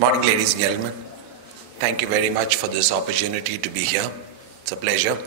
Morning, ladies and gentlemen. Thank you very much for this opportunity to be here. It's a pleasure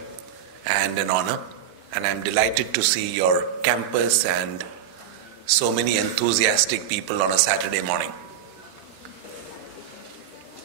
and an honor. And I'm delighted to see your campus and so many enthusiastic people on a Saturday morning.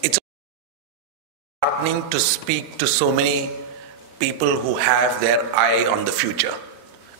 It's heartening to speak to so many people who have their eye on the future,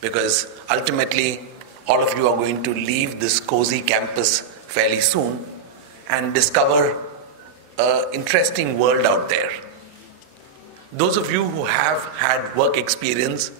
because ultimately all of you are going to leave this cozy campus fairly soon and discover an interesting world out there. Those of you who have had work experience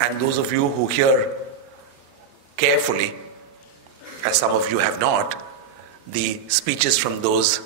and those of you who hear carefully, as some of you have not, the speeches from those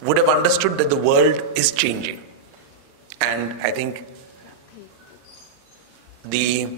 would have understood that the world is changing. And I think the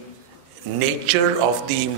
nature of the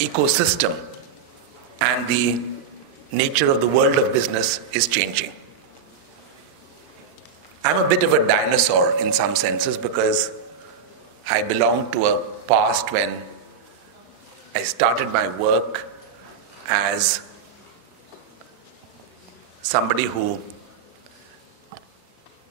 ecosystem and the nature of the world of business is changing. I'm a bit of a dinosaur in some senses because I belong to a past when I started my work as somebody who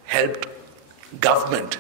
helped government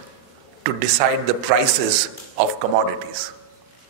to decide the prices of commodities.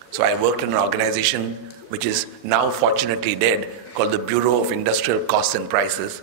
So I worked in an organization which is now fortunately dead, called the Bureau of Industrial Costs and Prices,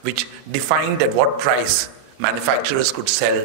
which defined at what price manufacturers could sell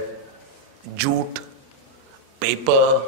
jute, paper,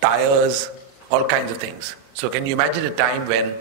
tires, all kinds of things. So can you imagine a time when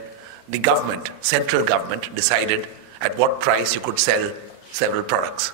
the government, central government, decided at what price you could sell several products?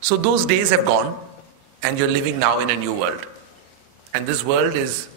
So those days have gone, and you're living now in a new world. And this world is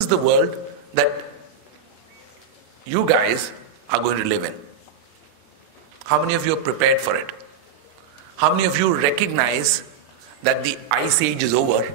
the world that you guys are going to live in. How many of you are prepared for it? How many of you recognize that the ice age is over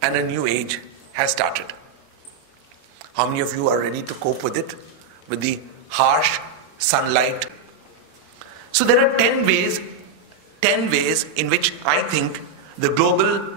and a new age has started? How many of you are ready to cope with it, with the harsh sunlight? So there are 10 ways in which I think the global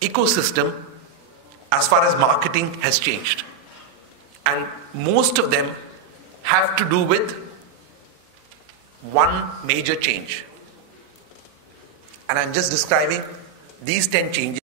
ecosystem as far as marketing has changed. And most of them have to do with one major change. And I'm just describing these 10 changes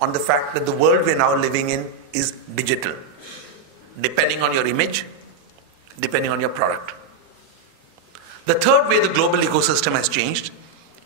on the fact that the world we're now living in is digital, depending on your image, depending on your product. The third way the global ecosystem has changed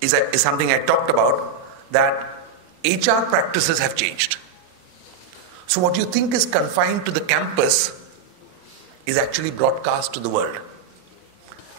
is something I talked about, that HR practices have changed. So what you think is confined to the campus is actually broadcast to the world.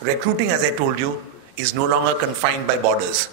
Recruiting, as I told you, is no longer confined by borders.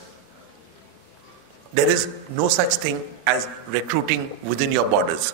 There is no such thing as recruiting within your borders.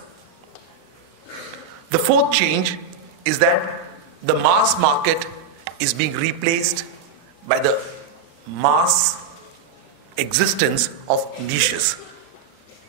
The fourth change is that the mass market is being replaced by the mass existence of niches,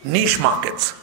niche markets.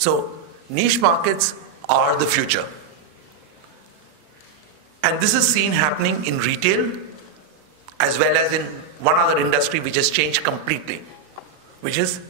So niche markets are the future. And this is seen happening in retail as well as in one other industry which has changed completely, which is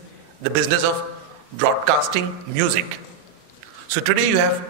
the business of broadcasting music. So today you have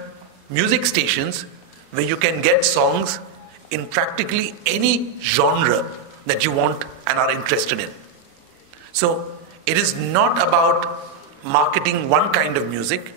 music stations where you can get songs in practically any genre that you want and are interested in. So it is not about marketing one kind of music.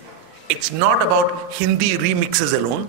It's not about Hindi remixes alone.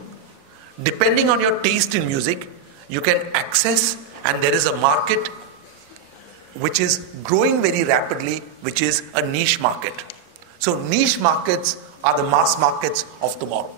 Depending on your taste in music, you can access, and there is a market which is growing very rapidly, which is a niche market. So niche markets are the mass markets of tomorrow.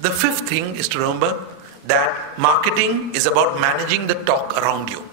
The fifth thing is to remember that marketing is about managing the talk around you.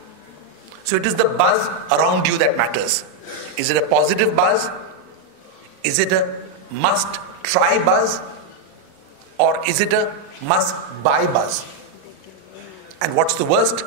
So it is the buzz around you that matters. Is it a positive buzz? Is it a must-try buzz? Or is it a must-buy buzz? And what's the worst?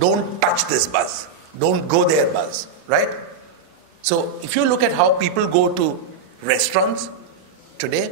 Don't touch this buzz. Don't go there buzz, right? So if you look at how people go to restaurants today,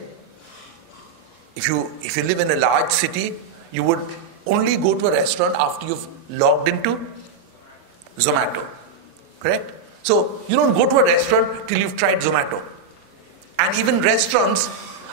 if you live in a large city, you would only go to a restaurant after you've logged into Zomato. Correct? So you don't go to a restaurant till you've tried Zomato. And even restaurants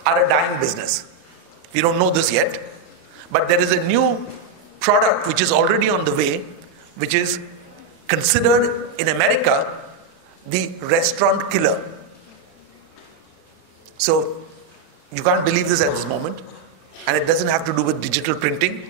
are a dying business. We don't know this yet. But there is a new product which is already on the way, which is considered in America the restaurant killer. So you can't believe this at this moment. And it doesn't have to do with digital printing.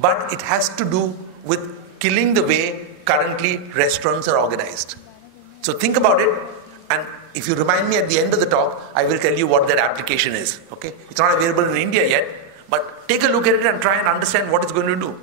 But it has to do with killing the way currently restaurants are organized. So think about it, and if you remind me at the end of the talk, I will tell you what that application is. Okay? It's not available in India yet, but take a look at it and try and understand what it's going to do.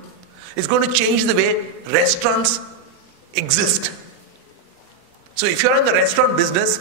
It's going to change the way restaurants exist. So if you're in the restaurant business,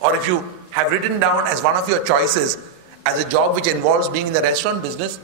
or if you have written down as one of your choices as a job which involves being in the restaurant business,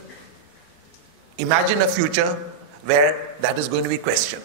imagine a future where that is going to be questioned.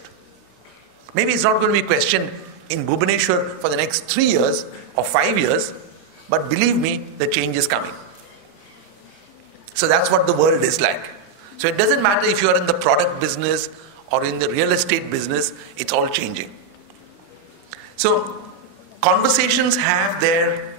Maybe it's not going to be questioned in Bhubaneswar for the next 3 years or 5 years, but believe me, the change is coming. So that's what the world is like. So it doesn't matter if you are in the product business or in the real estate business, it's all changing. So conversations have their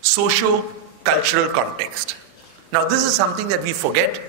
socio-cultural context. Now this is something that we forget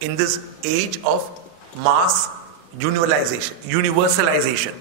in this age of mass universalization.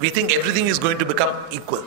We think everything is going to become equal.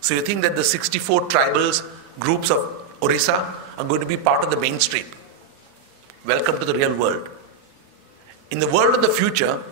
So you think that the 64 tribals groups of Orissa are going to be part of the mainstream. Welcome to the real world. In the world of the future,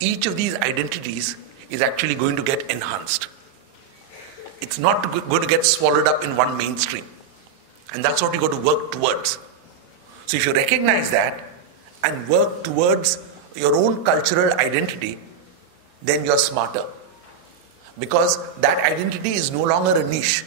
each of these identities is actually going to get enhanced. It's not going to get swallowed up in one mainstream. And that's what you got to work towards. So if you recognize that and work towards your own cultural identity, then you're smarter. Because that identity is no longer a niche.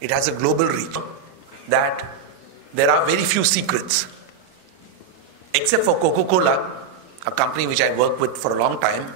It has a global reach. That there are very few secrets. Except for Coca-Cola, a company which I worked with for a long time,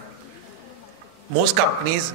most companies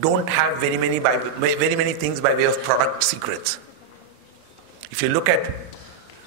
don't have very many things by way of product secrets. If you look at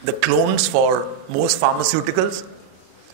the clones for most pharmaceuticals,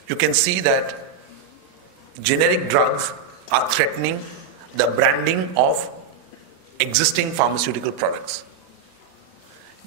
you can see that generic drugs are threatening the branding of existing pharmaceutical products.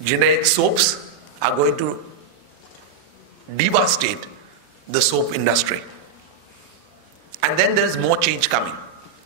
Generic soaps are going to devastate the soap industry. And then there is more change coming.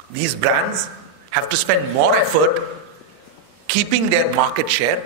These brands have to spend more effort keeping their market share.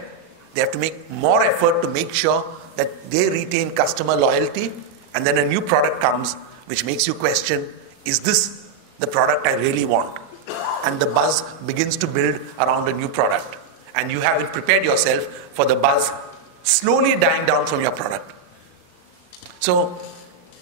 They have to make more effort to make sure that they retain customer loyalty, and then a new product comes which makes you question, is this the product I really want? And the buzz begins to build around a new product. And you haven't prepared yourself for the buzz slowly dying down from your product. So,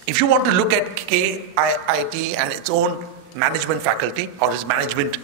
if you want to look at KIIT and its own management faculty or its management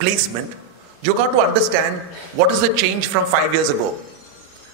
placement, you got to understand what is the change from 5 years ago.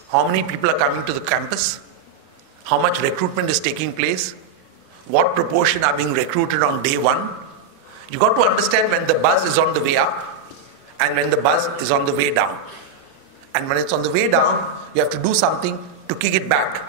How many people are coming to the campus? How much recruitment is taking place? What proportion are being recruited on day one? You got to understand when the buzz is on the way up and when the buzz is on the way down. And when it's on the way down, you have to do something to kick it back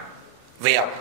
way up.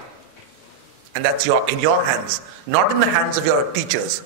And that's in your hands, not in the hands of your teachers,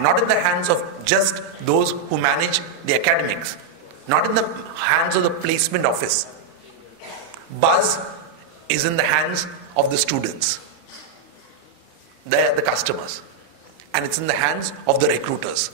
not in the hands of just those who manage the academics, not in the hands of the placement office. Buzz is in the hands of the students. They're the customers. And it's in the hands of the recruiters.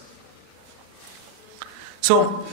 So,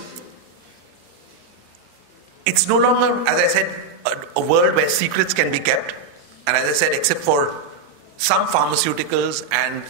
it's no longer, as I said, a world where secrets can be kept. And as I said, except for some pharmaceuticals and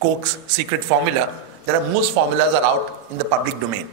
Coke's secret formula, most formulas are out in the public domain.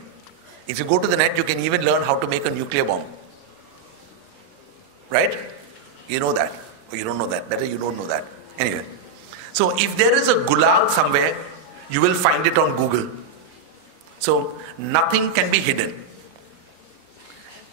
If you go to the net, you can even learn how to make a nuclear bomb. Right? You know that. Or you don't know that. Better you don't know that. Anyway. So if there is a gulal somewhere, you will find it on Google. So nothing can be hidden.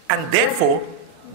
And therefore,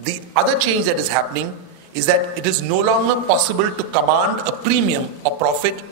the other change that is happening is that it is no longer possible to command a premium or profit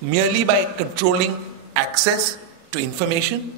merely by controlling access to information,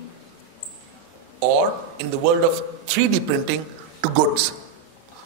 or in the world of 3D printing, to goods.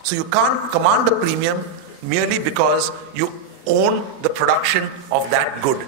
So you can't command a premium merely because you own the production of that good.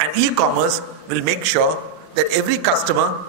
And e-commerce will make sure that every customer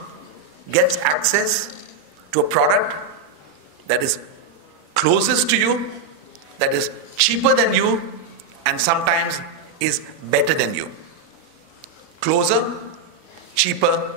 gets access to a product that is closest to you, that is cheaper than you, and sometimes is better than you. Closer, cheaper,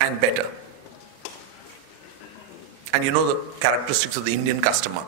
and better. And you know the characteristics of the Indian customer.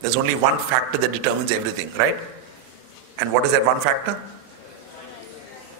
There's only one factor that determines everything, right? And what is that one factor?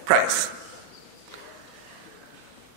Price.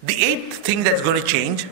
The eighth thing that's going to change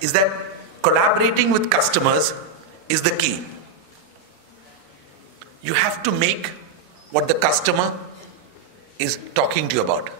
is that collaborating with customers is the key. You have to make what the customer is talking to you about.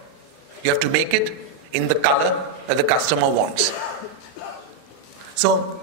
You have to make it in the color that the customer wants. So,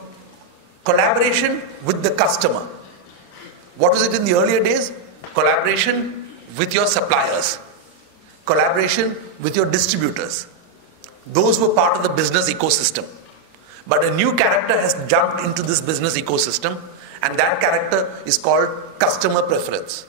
collaboration with the customer. What was it in the earlier days? Collaboration with your suppliers. Collaboration with your distributors. Those were part of the business ecosystem. But a new character has jumped into this business ecosystem, and that character is called customer preference.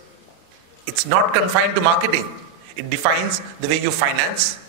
It's not confined to marketing. It defines the way you finance,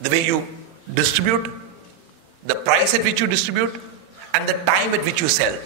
the way you distribute, the price at which you distribute, and the time at which you sell.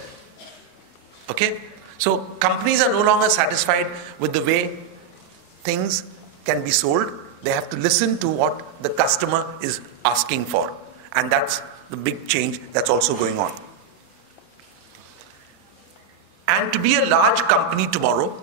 Okay? So companies are no longer satisfied with the way things can be sold. They have to listen to what the customer is asking for. And that's the big change that's also going on. And to be a large company tomorrow,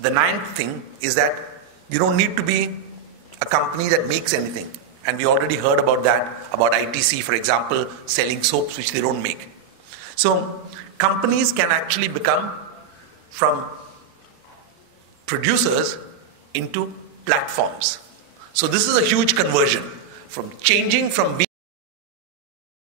the ninth thing is that you don't need to be a company that makes anything. And we already heard about that, about ITC, for example, selling soaps which they don't make. So companies can actually become from producers into platforms. So this is a huge conversion from changing from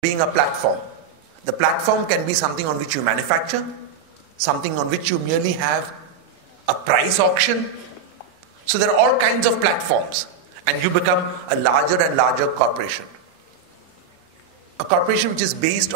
being a platform. The platform can be something on which you manufacture, something on which you merely have a price auction. So there are all kinds of platforms, and you become a larger and larger corporation. A corporation which is based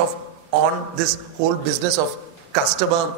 on this whole business of customers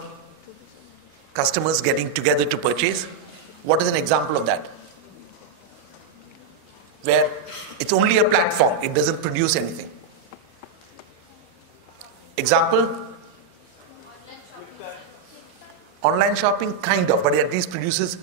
getting together to purchase. What is an example of that? Where it's only a platform, it doesn't produce anything. Example? Online shopping, kind of, but it at least produces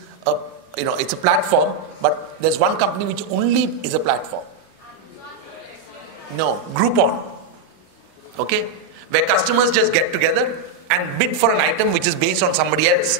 it's a platform, but there's one company which only is a platform. No, Groupon. Okay? Where customers just get together and bid for an item which is based on somebody else.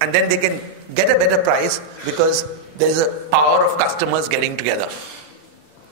And then they can get a better price because there's a power of customers getting together.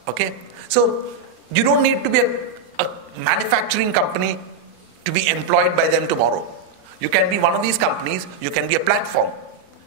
Okay? So, you don't need to be a manufacturing company to be employed by them tomorrow. You can be one of these companies, you can be a platform.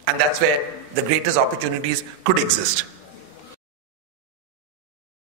And that's where the greatest opportunities could exist.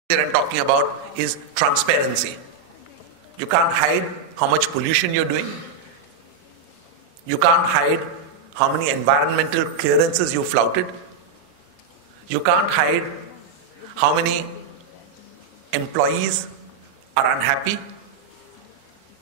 What I'm talking about is transparency. You can't hide how much pollution you're doing. You can't hide how many environmental clearances you flouted. You can't hide how many employees are unhappy.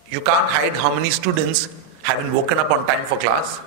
You can't hide how many students haven't woken up on time for class.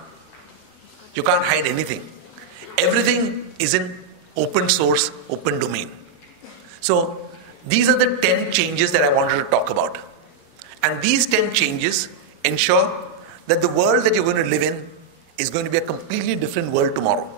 You can't hide anything. Everything is in open source, open domain. So these are the 10 changes that I wanted to talk about. And these 10 changes ensure that the world that you're going to live in is going to be a completely different world tomorrow.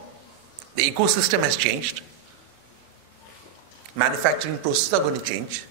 The ecosystem has changed. Manufacturing processes are going to change.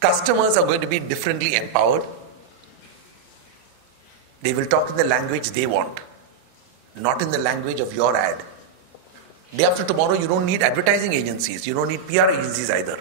Customers are going to be differently empowered. They will talk in the language they want, not in the language of your ad. Day after tomorrow, you don't need advertising agencies. You don't need PR agencies either.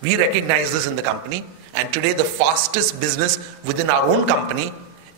We recognize this in the company, and today the fastest business within our own company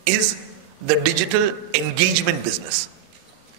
is the digital engagement business.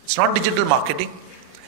It's not digital marketing.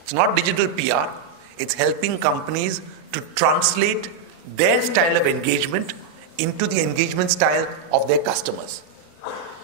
It's not digital PR. It's helping companies to translate their style of engagement into the engagement style of their customers.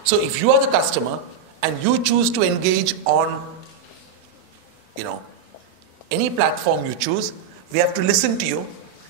So if you are the customer and you choose to engage on, any platform you choose, we have to listen to you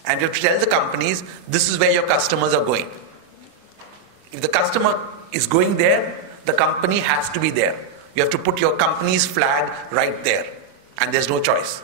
and we have to tell the companies, this is where your customers are going. If the customer is going there, the company has to be there. You have to put your company's flag right there, and there's no choice.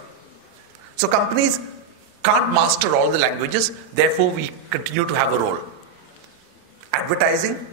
So companies can't master all the languages, therefore we continue to have a role. Advertising.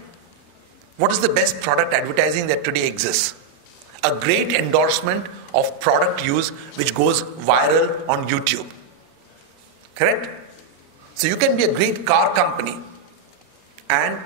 What is the best product advertising that today exists? A great endorsement of product use which goes viral on YouTube. Correct? So you can be a great car company, and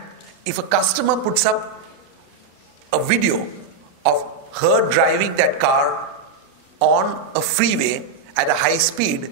if a customer puts up a video of her driving that car on a freeway at a high speed,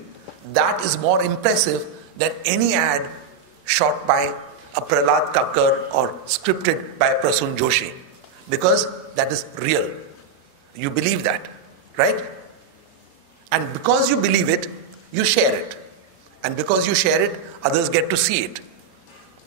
that is more impressive than any ad shot by a Prahlad Kakkar or scripted by Prasun Joshi, because that is real. You believe that, right? And because you believe it, you share it. And because you share it, others get to see it.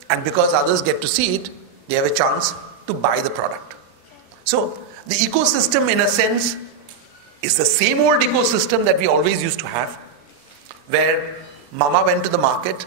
And because others get to see it, they have a chance to buy the product. So the ecosystem, in a sense, is the same old ecosystem that we always used to have, where mama went to the market,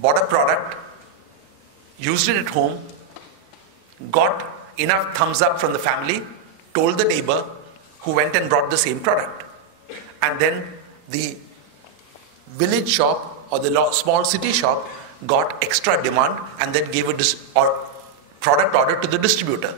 bought a product, used it at home, got enough thumbs up from the family, told the neighbor, who went and brought the same product. And then the village shop or the small city shop got extra demand and then gave a product order to the distributor.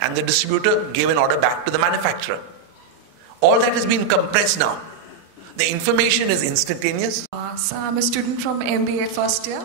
And the distributor gave an order back to the manufacturer. All that has been compressed now. The information is instantaneous. So I'm a student from MBA first year.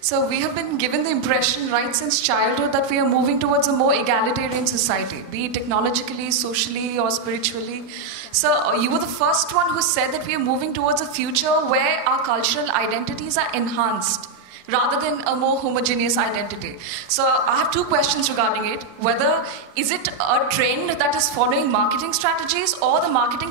So we have been given the impression right since childhood that we are moving towards a more egalitarian society, be it technologically, socially or spiritually. So you were the first one who said that we are moving towards a future where our cultural identities are enhanced rather than a more homogeneous identity. So I have two questions regarding it. Whether is it a trend that is following marketing strategies or the marketing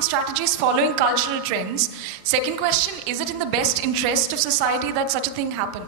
strategies following cultural trends? Second question, is it in the best interest of society that such a thing happen?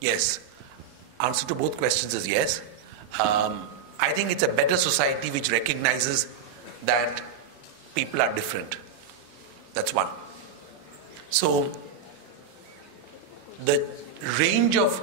Yes. Answer to both questions is yes. I think it's a better society which recognizes that people are different. That's one. So the range of,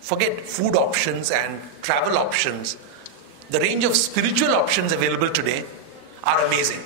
forget food options and travel options, the range of spiritual options available today are amazing.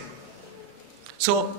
So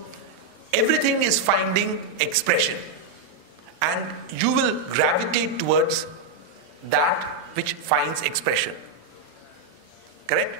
everything is finding expression. And you will gravitate towards that which finds expression. Correct?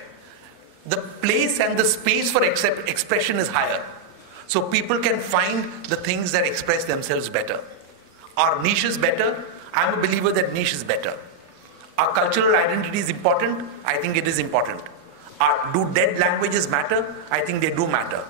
The place and the space for expression is higher. So people can find the things that express themselves better. Are niches better? I'm a believer that niche is better. Are cultural identity is important? I think it is important. Do dead languages matter? I think they do matter.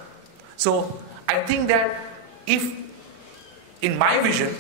So I think that in my vision,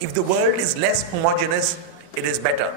if the world is less homogeneous, it is better.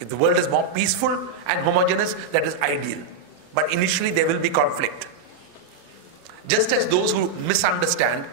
If the world is more peaceful and homogeneous, that is ideal. But initially there will be conflict. Just as those who misunderstand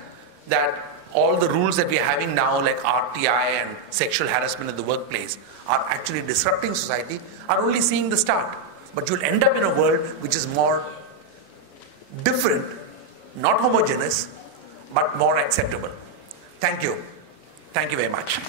that all the rules that we are having now, like RTI and sexual harassment in the workplace, are actually disrupting society, are only seeing the start. But you'll end up in a world which is more different, not homogeneous, but more acceptable. Thank you. Thank you very much.